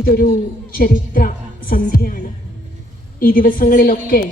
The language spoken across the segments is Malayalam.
ഇതൊരു ചരിത്ര സന്ധ്യയാണ്. ഈ ദിവസങ്ങളിലൊക്കെ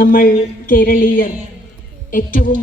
നമ്മൾ കേരളീയർ ഏറ്റവും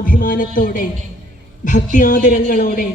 അഭിമാനത്തോടെ ഭക്തിയാദരങ്ങളോടെ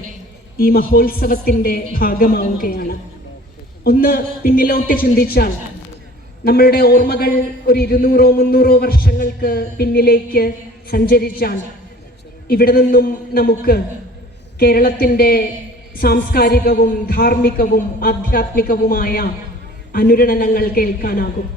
ഈ മഹോത്സവത്തിൻ്റെ ഭാഗമാവുകയാണ്. ഒന്ന് പിന്നിലോട്ട് ചിന്തിച്ചാൽ നമ്മളുടെ ഓർമ്മകൾ ഒരു 200-300 വർഷങ്ങൾക്ക് പിന്നിലേക്ക് സഞ്ചരിച്ചാൽ ഇവിടെ നിന്നും നമുക്ക് കേരളത്തിൻ്റെ സാംസ്കാരികവും ധാർമ്മികവും ആധ്യാത്മികവുമായ അനുരണനങ്ങൾ കേൾക്കാനാകും.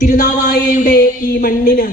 തിരുനാവായയുടെ ഈ മണ്ണിന്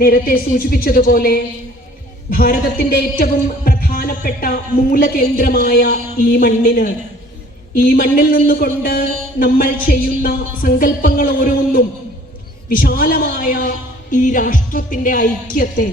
നേരത്തെ സൂചിപ്പിച്ചതുപോലെ ഭാരതത്തിൻ്റെ ഏറ്റവും പ്രധാനപ്പെട്ട മൂലകേന്ദ്രമായ ഈ മണ്ണിൽ നിന്നുകൊണ്ട് നമ്മൾ ചെയ്യുന്ന സങ്കല്പങ്ങൾ ഓരോന്നും വിശാലമായ ഈ രാഷ്ട്രത്തിൻ്റെ ഐക്യത്തെ,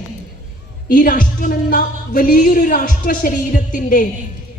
ഈ രാഷ്ട്രമെന്ന വലിയൊരു രാഷ്ട്ര ശരീരത്തിൻ്റെ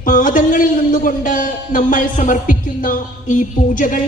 പാദങ്ങളിൽ നിന്നുകൊണ്ട് നമ്മൾ സമർപ്പിക്കുന്ന ഈ പൂജകൾ,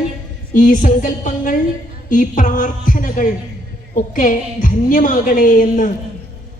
ഈ സങ്കല്പങ്ങൾ, ഈ പ്രാർത്ഥനകൾ ഒക്കെ ധന്യമാകണേ എന്ന്,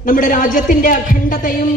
നമ്മുടെ രാജ്യത്തിൻ്റെ അഖണ്ഡതയും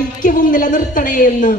ഐക്യവും നിലനിർത്തണേ എന്ന്,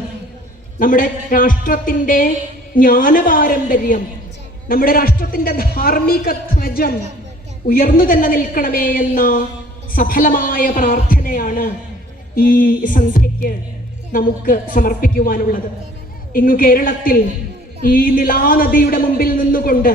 നമ്മുടെ രാഷ്ട്രത്തിൻ്റെ ജ്ഞാനപാരമ്പര്യം, നമ്മുടെ രാഷ്ട്രത്തിൻ്റെ ധാർമ്മിക ധ്വജം ഉയർന്നു തന്നെ നിൽക്കണമേ എന്ന സഫലമായ പ്രാർത്ഥനയാണ് ഈ സന്ധ്യയ്ക്ക് നമുക്ക് സമർപ്പിക്കുവാനുള്ളത്. ഇങ്ങു കേരളത്തിൽ ഈ നിളാനദിയുടെ മുമ്പിൽ നിന്നുകൊണ്ട്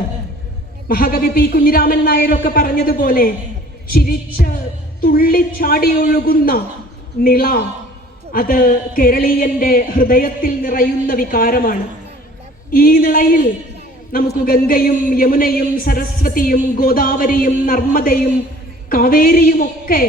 മഹാകവി പി കുഞ്ഞിരാമൻ നായരൊക്കെ പറഞ്ഞതുപോലെ ചിരിച്ച് തുള്ളിച്ചാടിയൊഴുകുന്ന നിള, അത് കേരളീയന്റെ ഹൃദയത്തിൽ നിറയുന്ന വികാരമാണ്. ഈ നിളയിൽ നമുക്ക് ഗംഗയും യമുനയും സരസ്വതിയും ഗോദാവരിയും നർമ്മദയും കാവേരിയും ഒക്കെ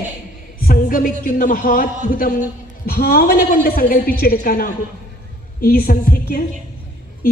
സംഗമിക്കുന്ന മഹാത്ഭുതം ഭാവന കൊണ്ട് സങ്കല്പിച്ചെടുക്കാനാകും. ഈ സന്ധ്യയ്ക്ക്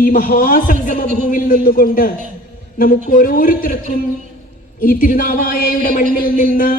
ഈ മഹാസംഗമ ഭൂമിയിൽ നിന്നുകൊണ്ട് നമുക്ക് ഓരോരുത്തർക്കും ഈ തിരുനാവായയുടെ മണ്ണിൽ നിന്ന്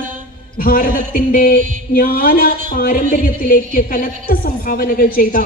ഭാരതത്തിൻ്റെ ജ്ഞാന പാരമ്പര്യത്തിലേക്ക് കനത്ത സംഭാവനകൾ ചെയ്ത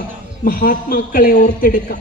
മഹാത്മാക്കളെ ഓർത്തെടുക്കാം.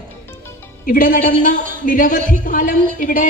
ഇവിടെ നടന്ന നിരവധി കാലം ഇവിടെ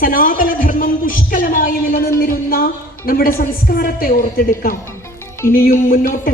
സനാതനധർമ്മം പുഷ്കലമായി നിലനിന്നിരുന്ന നമ്മുടെ സംസ്കാരത്തെ ഓർത്തെടുക്കാം. ഇനിയും മുന്നോട്ട്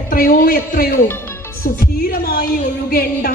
എത്രയോ സുധീരമായി ഒഴുകേണ്ട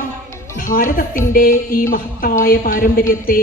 ഭാരതത്തിൻ്റെ ഈ മഹത്തായ പാരമ്പര്യത്തെ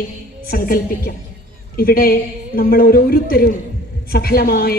സങ്കല്പിക്കാം. ഇവിടെ നമ്മൾ ഓരോരുത്തരും സഫലമായ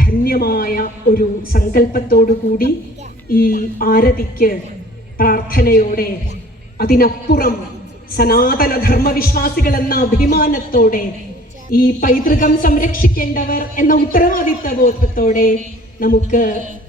ധന്യമായ ഒരു സങ്കല്പത്തോടു കൂടി ഈ ആരതിക്ക് പ്രാർത്ഥനയോടെ, അതിനപ്പുറം സനാതന ധർമ്മവിശ്വാസികൾ എന്ന അഭിമാനത്തോടെ, ഈ പൈതൃകം സംരക്ഷിക്കേണ്ടവർ എന്ന ഉത്തരവാദിത്ത ബോധത്തോടെ നമുക്ക്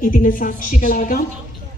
ഇതിന് സാക്ഷികളാകാം.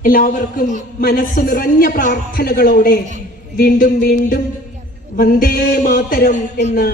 എല്ലാവർക്കും മനസ്സ് നിറഞ്ഞ പ്രാർത്ഥനകളോടെ വീണ്ടും വന്ദേ മാതരം എന്ന്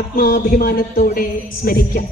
ആത്മാഭിമാനത്തോടെ സ്മരിക്കാം.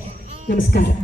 നമസ്കാരം.